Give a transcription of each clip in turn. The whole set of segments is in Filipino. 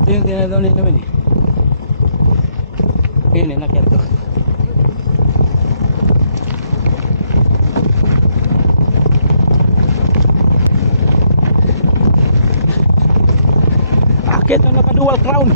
Ito yung tinadaw nila naman eh. Ayun eh, nakyat to. Akit ang naka-dual crown.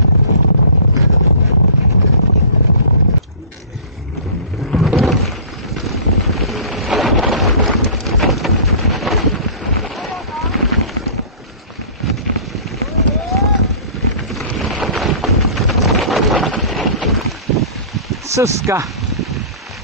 Sus ka.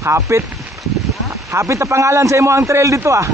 Hapit. Hapit na pangalan sa imo ang trail dito ah.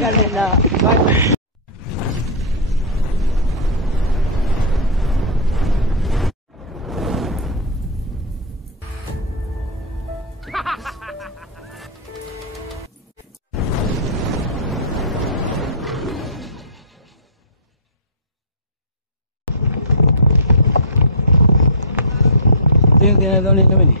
Ito yung tinadaw nila naman eh.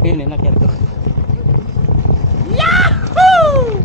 Ayun eh, nakyat to. Yahoo!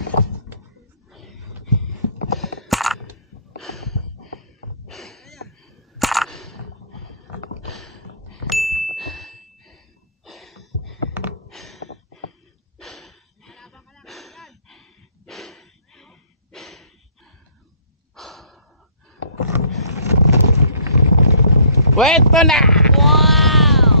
Pwesto na! Wow!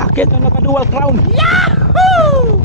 Akit ang naka-dual crown. Yahoo!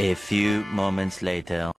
A few moments later.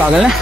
Bagal na.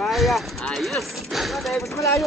Kaya. Ayos. Mas malayo.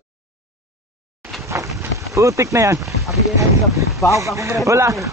Putik na yan. Abigay natin sa bahog akong rin.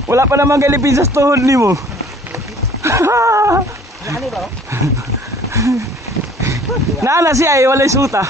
Wala pa namang galipin sa tuhod ni mo. Ano ba? Naana siya eh, walay suta.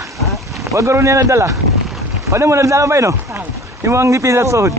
Wag ko rin niya nadala. Wala mo nadala ba yun? Yung mga ngipin sa tuhod.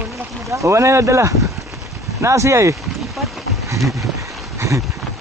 Wala na nadala. Naa siya eh.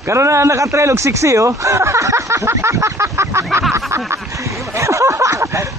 Karoon na nakatrail og 6 oh.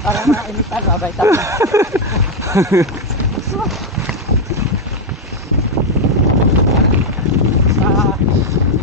Para mainitan ba bay tama.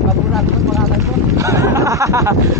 Paburan ko pangalan ko.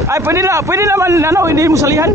Ay pwede naman ano, hindi mo salihan.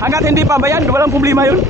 Hanggat hindi pa bayad, walang problema yun.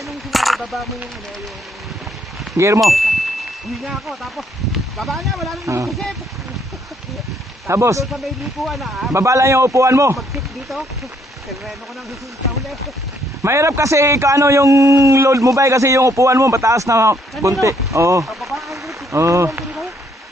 Nung sinabi baba mo yung ano yung Gear mo. hindi nga ako tapos baba na wala nang isip. Tapos Doon sa may lipuan na baba lang yung upuan mo. pag-sit dito. Terreno ko nang hihinta ulit. Mahirap kasi kaano yung load mo ba kasi yung upuan mo pataas na konti. Oo. Baba ang grip. Oo.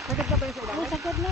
Sagad ka ba yung sa ilalim? Sagad na.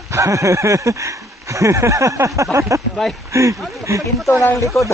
Bay, pinto ng likod.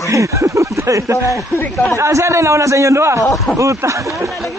Pinto ng likod. Ah, siya rin nauna sa inyo doon. Puta.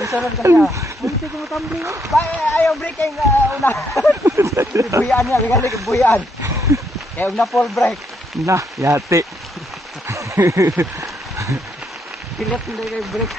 Sunod ka niya. Bunti ko tumbling. Bay, ayaw breaking una. Buyan niya, bigyan ng buyan. Kaya una full break. Na, yate. Pilit hindi kayo break.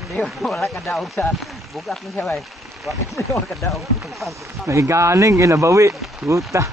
Hindi, wala ka daog sa bugat mo siya, bay. Wala ka daog. May ganing ginabawi. Puta.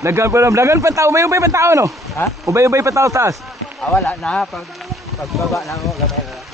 Dagan pa tao, ubay pa tao no? Ha? Ubay pa tao taas. Wala na, pagbaba na ako,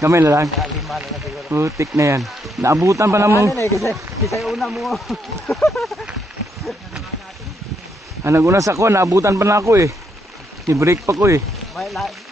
Gamay na lang. lima na siguro. Putik na yan. Naabutan pa namang. Ano na eh, kasi una mo. Anong una sa ko, naabutan pa na ako eh. I-break pa ko eh.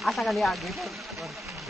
Asa ka niya, Agi?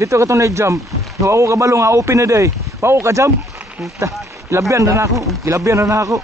Dito ka itong na-jump. Ako kabalo nga, open na day. Ako ka jump. Puta. Kilabyan na ako. Kilabyan na ako.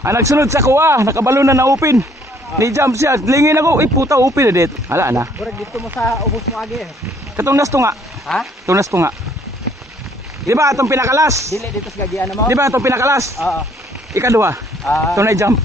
Ah, nagsunod sa ko nakabalo na na-open. Ni-jump siya. Lingin ako. Puta, open na dito. Hala na. Burag dito mo sa ubos mo, Agi eh. Katong nas to nga. Ha? Tunas ko nga. Di ba itong pinakalas? Dili dito sa gagian mo? Di ba itong pinakalas? Oo. Ikaduha. Ito na-jump.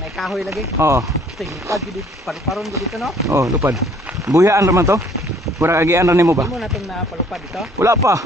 May kahoy lagi. Oo. Tingpad gid paron gid dito no. Oh, lupad. Buyaan naman to. Mura agian ra nimo ba? Imo natong napalupad dito. Wala pa.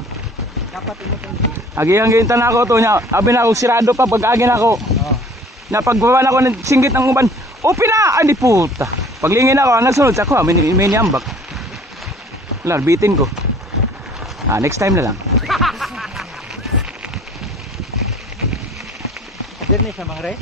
Dapat imo tong Agihan gintan ako to nya. Abi na ako sirado pa pag agi na ako. Oo. Na pagbaba na ako ng singgit ng uban. Open na! Ani puta. Paglingin ako, nagsunod sa ako, may niambak. Wala, bitin ko. Next time na lang. Dirni sa mga re.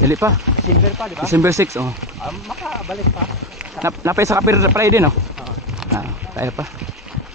Dili pa. December pa di ba? December 6, oh. Makabalik pa. Napay sa kapir Friday, no? Oo. Tayo pa.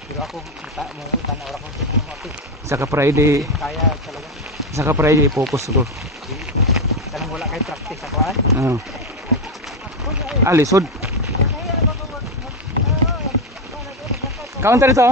Pero ako mo tanaw ra ko sa mga Saka Friday, kaya talaga. saka Friday focus ko. Kanang wala kay practice ako ah. Lisod. Counter ito.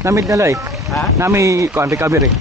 Namit na lay. Ha? Nami kuan recovery.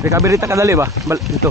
Recovery ta kadali ba? Dito.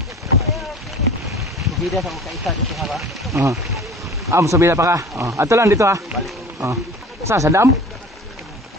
Bida sa mga isa dito ha ba? Masabila pa ka. Ato lang dito ha. Sa dam?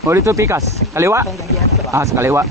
O dito pikas. Kaliwa? Sa kaliwa.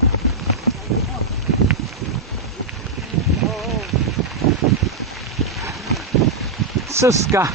Sus ka.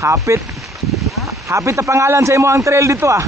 Hapit. Hapit na pangalan sa imo ang trail dito ah.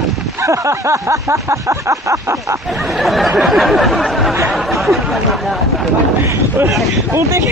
Muntik.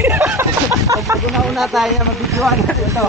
Una-una tayo na mag-videoan. Ito.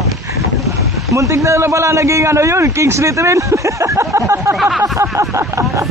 Muntik na pala naging ano yun, Kingsley trail.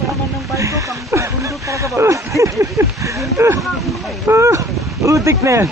Naman ng bike ko, pang bundot talaga ba? Utik na yan.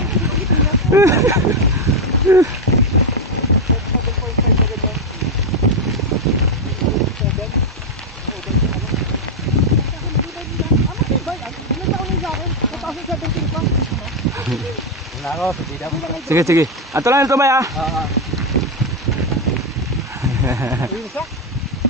Una ako, hindi mo. Sige, sige. Ato lang ito ba ya?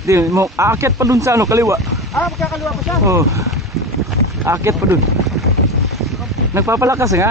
Di mo aakyat pa dun sa ano kaliwa. Magkakaliwa pa siya. Oh. Aakyat pa dun. Nagpapalakas nga.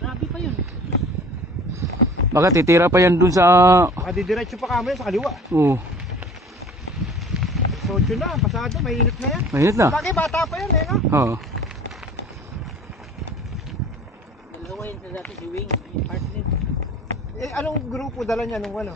Grabe pa yun. Baka titira pa yan dun sa Didiretso pa kami sa kaliwa. oh, So yun na, pasado, mainit na yan. mainit na. Laki bata pa yan eh, no? Oo. Dalawa yun sa dati si Wing. Partner. Eh, anong grupo dala niya nung ano?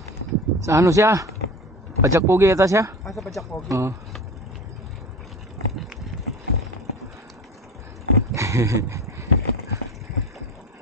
Sa ano siya? Pajak pugi ata siya? Sa Pajak Pogi. Oo.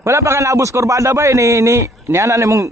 Wala pa ka naabos kurbada ba ni ana ni mong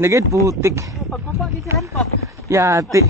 nagid putik. Pagbaba, di si rampa. Yati.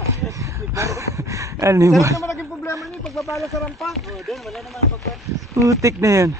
Ano Pero ba? naman naging problema niya, pagbabala sa rampa. Doon, wala naman pagkat. Putik na yan.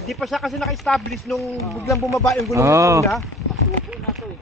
Hindi pa siya kasi naka-establish nung biglang bumaba yung gulong Oo. na. Subo na to eh.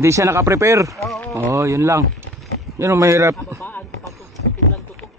Hindi siya naka-prepare. Oo. Oh, yun lang. Yun ang mahirap. Babaan, patulan tutok.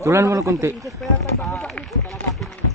Tulan mo ng konti. Inches pa yata bababa. Talaga ako ng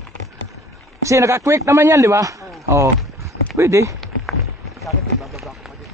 Kasi naka-quick naman yan, di ba? Oo. Pwede. Bakit bababa ko pa din?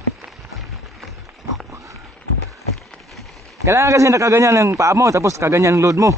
Kailangan kasi nakaganyan ang paa mo, tapos kaganyan ang load mo.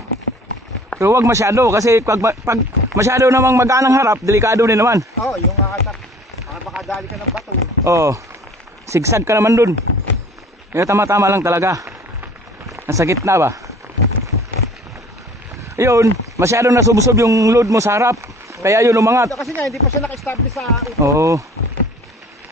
Pero huwag masyado, kasi pag masyado namang magaan ang harap, delikado din naman. Oo, yung kakatak. Baka dali ka ng bato. Oo. Sigsag ka naman dun. Kaya tama-tama lang talaga. Nasa gitna ba? Ayun, masyado nasubsob yung load mo sa harap. Kaya yun umangat. Kasi nga, hindi pa siya naka-establish sa Oo.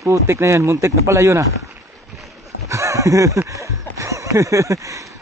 Putik na yan, muntik na pala yun ah.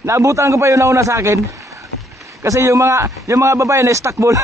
Naabutan ko pa yun nauna sa akin. Kasi yung mga babae na stuck ball.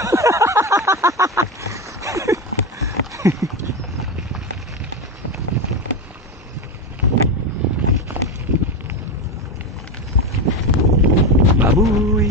Baboy.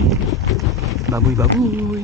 Baboy, baboy.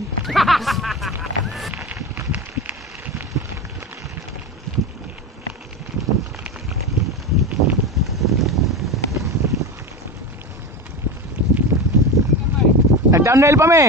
Nag-downhill pa me.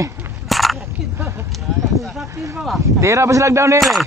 Tira pa sila nag-downhill eh.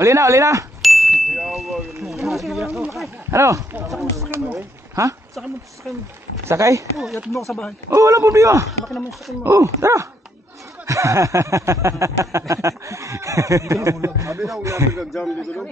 Uli na. Ano? Ha? Sakay? Oo, yatid mo ako sa bahay. Oh, wala problema. Laki naman sa akin mo. Oh, tara. Sabi na, huwag natin nag-jam dito doon.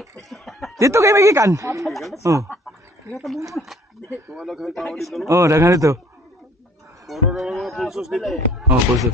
Dito kayo magikan. Oh. Kung anak ang tao dito, no? Oh, dagan dito. Puro naman mga pulsos dito. Oh, puso.